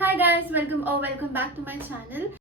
Hi guys, welcome back to my channel.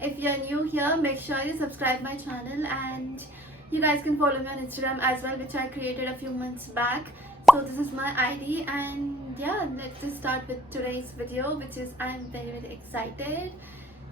If you're new here, make sure you subscribe my channel, and you guys can follow me on Instagram as well, which I created a few months back. So this is my ID, and yeah, let's just start with today's video, which is I'm very excited.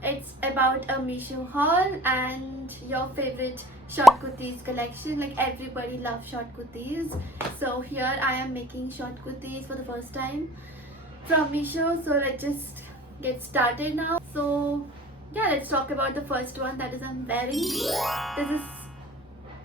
It's about a Meesho haul and your favorite short kurtis collection. Like everybody loves short kurtis, so here I am making short kurtis for the first time from Meesho. So let's just get started now. So yeah, let's talk about the first one, that is I'm wearing. This is,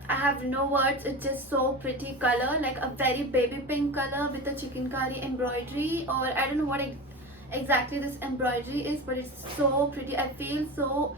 I have no words, it's just so pretty color, like a very baby pink color with a chikankari embroidery, or I don't know what exactly this embroidery is, but it's so pretty. I feel so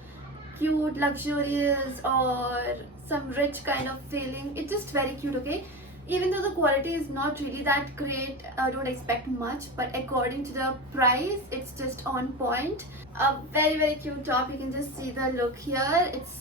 cute, luxurious, or some rich kind of feeling. It's just very cute, okay? Even though the quality is not really that great, don't expect much, but according to the price, it's just on point. A very cute top. You can just see the look here. It's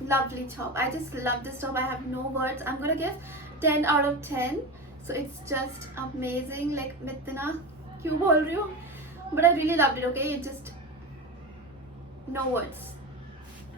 lovely top. I just love this top. I have no words. I'm gonna give 10 out of 10. So it's just amazing. Like मैं इतना क्यों बोल रही हूँ, but I really loved it, okay? It just no words.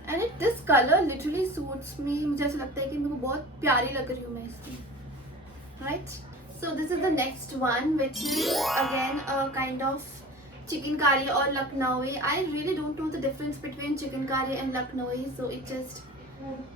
And this color literally suits me. मुझे ऐसा लगता है कि मेरे को बहुत प्यारी लग रही हूँ मैं इसमें, right? So this is the next one, which is again a kind of chikankari or Lucknowi. I really don't know the difference between chikankari and Lucknowi, so it just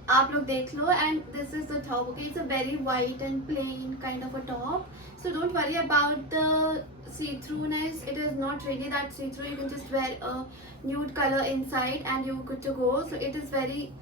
आप लोग देख लो. And this is the top, okay? It's a very white and plain kind of a top, so don't worry about the see-throughness. It is not really that see-through. You can just wear a nude color inside and you're good to go. So it is very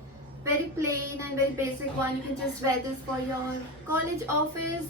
plain and very basic one. You can just wear this for your college office.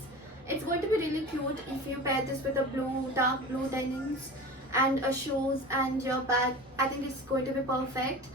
It's going to be really cute if you pair this with a dark blue denims and a shoes and your bag. I think it's going to be perfect.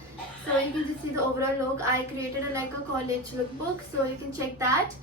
So you can just see the overall look. I created like a college lookbook, so you can check that.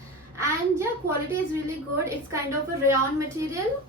And yeah, quality is really good. It's kind of a rayon material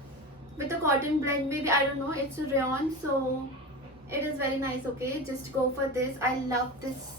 with a cotton blend, maybe, I don't know. It's a rayon, so it is very nice, okay? Just go for this. I love this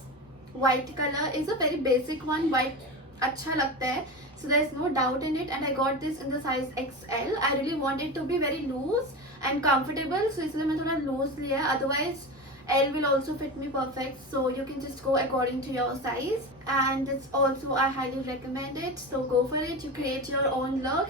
white color. It's a very basic one. White अच्छा लगता है, so there's no doubt in it. And I got this in the size XL. I really want it to be very loose and comfortable, so इसलिए मैं थोड़ा loose लिया. Otherwise L will also fit me perfect, so you can just go according to your size. And it's also, I highly recommend it, so go for it. You create your own look.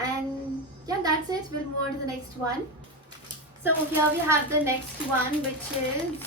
And yeah, that's it. We'll move on to the next one. So here we have the next one, which is,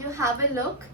you have a look,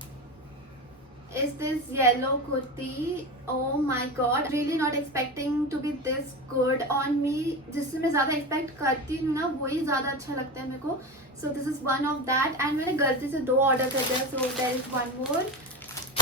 is this yellow kurti. Oh my god, really not expecting to be this good on me. जिससे मैं ज़्यादा expect करती हूँ ना, वही ज़्यादा अच्छा लगता है मेरे को. So this is one of that. And मैंने गलती से 2 order कर दिया, so there is one more.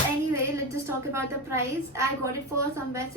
Anyway, let's just talk about the price. I got it for somewhere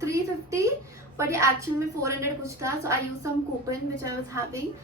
350, but ये actually में 400 कुछ था. So I used some coupon which I was having.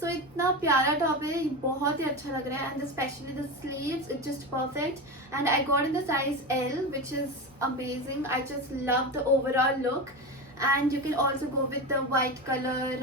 So इतना प्यारा टॉप है, बहुत ही अच्छा लग रहा है. And especially the sleeves, it's just perfect. And I got in the size L, which is amazing. I just love the overall look. And you can also go with the white color,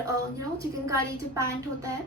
chikankari जो pant होता है,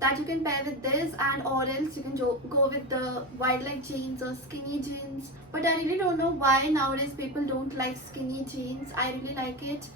that you can pair with this. And or else you can go with the wide leg jeans or skinny jeans. But I really don't know why nowadays people don't like skinny jeans. I really like it,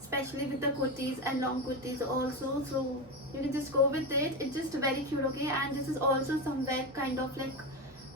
especially with the kurtis and long kurtis also. So you can just go with it. It's just very cute, okay? And this is also somewhere kind of like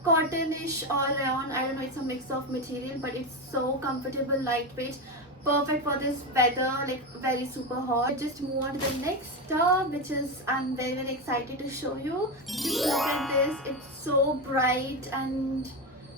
cottonish or rayon. I don't know, it's a mix of material, but it's so comfortable, lightweight, perfect for this weather, like very super hot. Just move on to the next top, which is, I'm very excited to show you. Just look at this. It's so bright and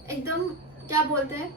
एकदम क्या बोलते हैं,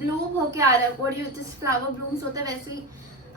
bloom होके आ रहा है. What you just flower blooms होता है वैसे ही.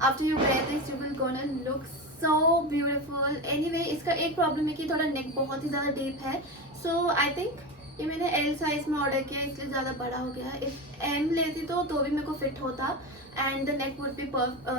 After you wear this, you will gonna look so beautiful. Anyway, इसका एक प्रॉब्लम है कि थोड़ा नेक बहुत ही ज़्यादा डीप है. So I think ये मैंने L साइज में ऑर्डर किया, इसलिए ज़्यादा बड़ा हो गया. If M लेती तो भी मेरे को फिट होता, and the neck would be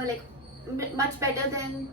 like much better than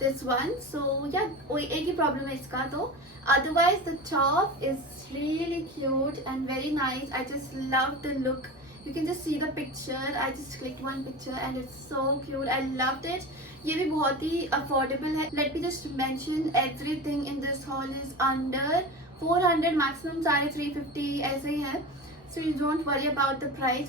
this one. So yeah, वही एक ही प्रॉब्लम है इसका. तो otherwise the top is really cute and very nice. I just love the look. You can just see the picture. I just clicked one picture and it's so cute. I loved it. ये भी बहुत ही affordable है. Let me just mention, everything in this haul is under 400, maximum साढ़े 350 ऐसे ही है. so you don't worry about the price.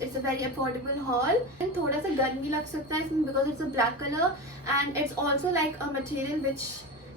It's a very affordable haul. And थोड़ा सा गर्मी लग सकता है इसमें because it's a black color and it's also like a material which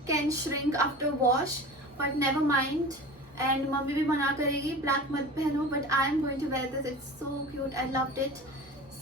can shrink after wash, but never mind. And mummy भी मना करेगी black मत पहनो, but I am going to wear this. It's so cute. I loved it.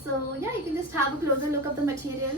So yeah, you can just have a closer look of the material.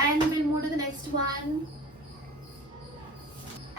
And we'll move to the next one.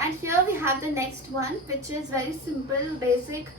And here we have the next one, which is very simple, basic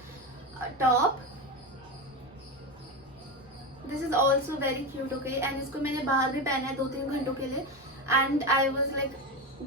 top. This is also very cute, okay? And इसको मैंने बाहर भी पहना है 2-3 घंटों के लिए. And I was like,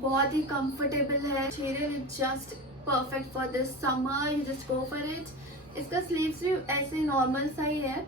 बहुत ही comfortable है. Material is just perfect for this summer. You just go for it. इसका sleeves भी ऐसे normal सा ही है.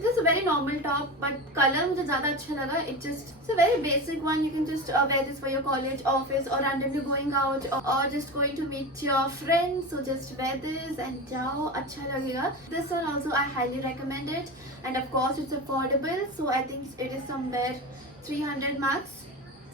Just a very normal top, but color मुझे ज़्यादा अच्छा लगा. It's a very basic one. You can just wear this for your college, office, or randomly going out, or just going to meet your friends. So just wear this and जाओ, अच्छा लगेगा. This one also I highly recommend it, and of course it's affordable. So I think it is somewhere 300 max.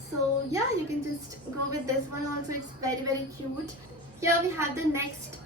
So yeah, you can just go with this one also. It's very cute. Here we have the next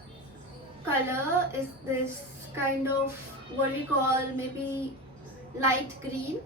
color. Is this kind of what we call maybe light green.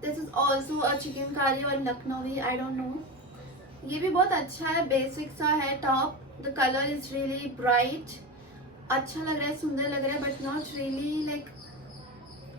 This is also a chickनकारी or Lucknowi, I don't know. ये भी बहुत अच्छा है, basic सा है top. The color is really bright. अच्छा लग रहा है, सुंदर लग रहा है, but not really like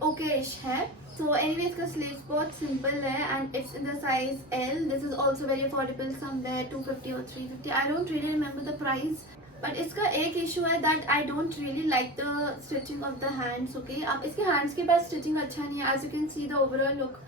okay-ish है. So anyway, इसका sleeves बहुत simple है and it's in the size L. This is also very affordable, somewhere 250 or 350. I don't really remember the price. But इसका एक इशू है that I don't really like the stitching of the hands. Okay, अब इसके hands के पास stitching अच्छा नहीं है. As you can see the overall look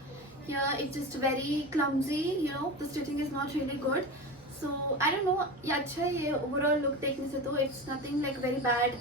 here, it's just very clumsy, you know, the stitching is not really good. So I don't know, ये अच्छा है ये ओवरऑल लुक देखने से, तो it's nothing like very bad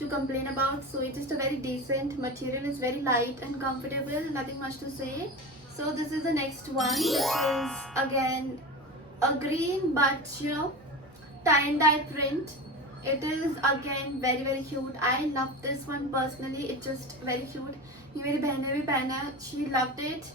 to complain about. So it's just a very decent material. Is very light and comfortable, nothing much to say. So this is the next one, which is again a green, but you know, tie and dye print. It is again very cute. I love this one personally. It's just very cute. ये मेरी बहने भी पहना है. She loved it,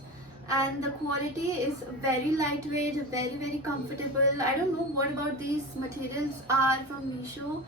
and the quality is very lightweight, very comfortable. I don't know what about these materials are from Meesho.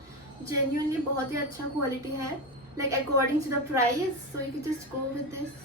Genuinely बहुत ही अच्छा quality है. Like according to the price, so you can just go with this.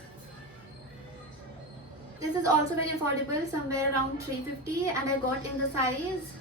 This is also very affordable, somewhere around 350, and I got in the size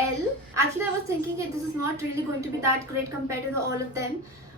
L. Actually, I was thinking that this is not really going to be that great compared to all of them,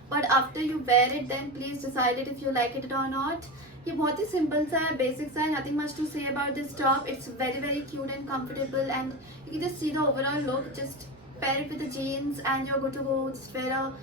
but after you wear it, then please decide it if you like it or not. ये बहुत ही simple सा है, basic सा है, nothing much to say about this top. It's very cute and comfortable, and you can just see the overall look. Just pair it with the jeans, and you're good to go. Just wear a,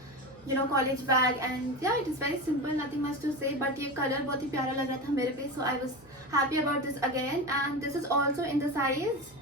you know, college bag, and yeah, it is very simple, nothing much to say. But ये color बहुत ही प्यारा लग रहा था मेरे पे, so I was happy about this again. And this is also in the size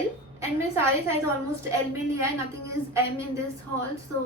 L. And my सारे size almost L में लिया है, nothing is M in this haul. So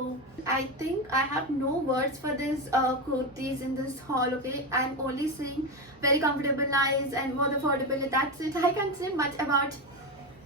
I think I have no words for this kurtis in this haul. Okay, I'm only saying very comfortable, nice, and more affordable. That's it. I can't say much about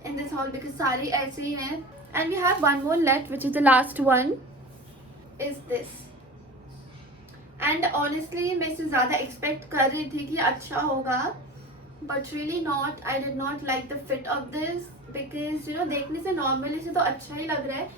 in this haul because सारे ऐसे ही हैं. And we have one more left, which is the last one. Is this. And honestly, मैं इससे ज़्यादा expect कर रही थी कि अच्छा होगा. But really not. I did not like the fit of this because you know, देखने से normally से तो अच्छा ही लग रहा है,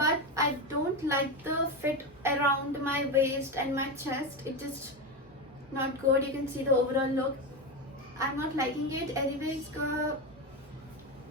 but I don't like the fit around my waist and my chest. It just not good. You can see the overall look. I'm not liking it. Anyway, इसका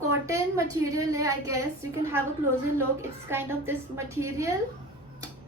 cotton material है, I guess. You can have a closer look. It's kind of this material,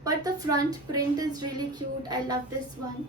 but the front print is really cute. I love this one.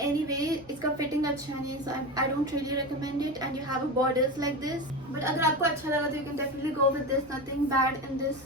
Anyway, इसका fitting अच्छा नहीं है, so I don't really recommend it. And you have borders like this. But अगर आपको अच्छा लगा तो you can definitely go with this. Nothing bad in this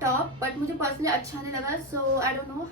top. But मुझे personally अच्छा नहीं लगा, so I don't know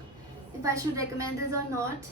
if I should recommend this or not.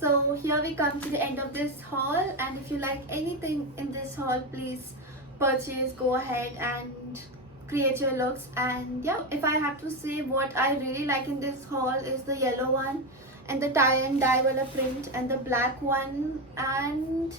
So here we come to the end of this haul. And if you like anything in this haul, please purchase. Go ahead and create your looks. And yeah, if I have to say what I really like in this haul is the yellow one, and the tie and dye wala print, and the black one, and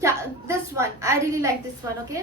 yeah, this one. I really like this one. Okay,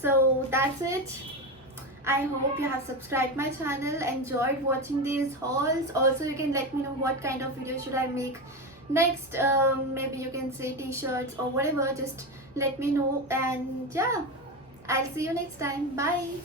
so that's it. I hope you have subscribed my channel, enjoyed watching these hauls. Also, you can let me know what kind of video should I make next. Maybe you can say t-shirts or whatever. Just let me know. And yeah, I'll see you next time. Bye.